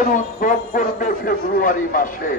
যুদ্ধের উদ্ভব করবে ফেব্রুয়ারি মাসে,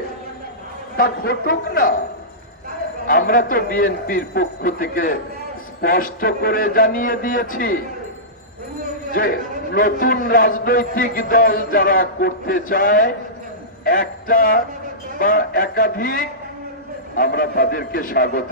তা ঘটুক না। আমরা তো বিএনপির পক্ষ থেকে স্পষ্ট করে জানিয়ে দিয়েছি যে নতুন রাজনৈতিক দল যারা করতে চায়, একটা বা একাধিক, আমরা তাদেরকে স্বাগত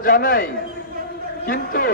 জানাই, কিন্তু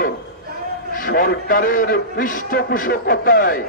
সরকারের পৃষ্ঠপোষকতায়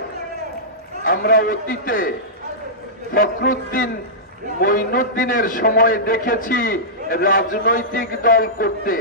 আমরা অতীতে ফখরুদ্দিন মঈনুদ্দিনের সময় দেখেছি রাজনৈতিক দল করতে।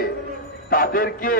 তাদেরকে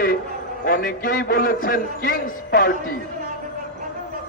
অনেকেই বলেছেন কিংস পার্টি।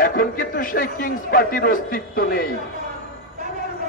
এখন কিন্তু সেই কিংস পার্টির অস্তিত্ব নেই।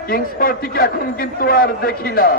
কিংস পার্টিকে এখন কিন্তু আর দেখি না।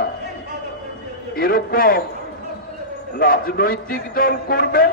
এরকম রাজনৈতিক দল করবেন,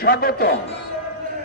স্বাগতম,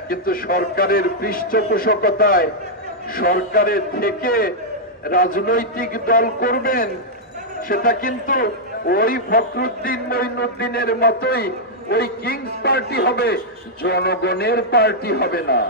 কিন্তু সরকারের পৃষ্ঠপোষকতায় সরকারের থেকে রাজনৈতিক দল করবেন, সেটা কিন্তু ওই ফখরুদ্দিন মঈনুদ্দিনের মতোই ওই কিংস পার্টি হবে, জনগণের পার্টি হবে না।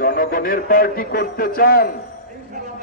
জনগণের পার্টি করতে চান,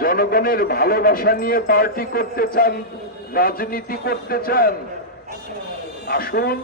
জনগণের ভালোবাসা নিয়ে পার্টি করতে চান, রাজনীতি করতে চান, আসুন,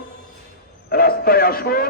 রাস্তায় আসুন,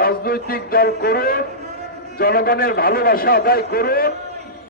রাজনৈতিক দল করুন, জনগণের ভালোবাসা আদায় করুন।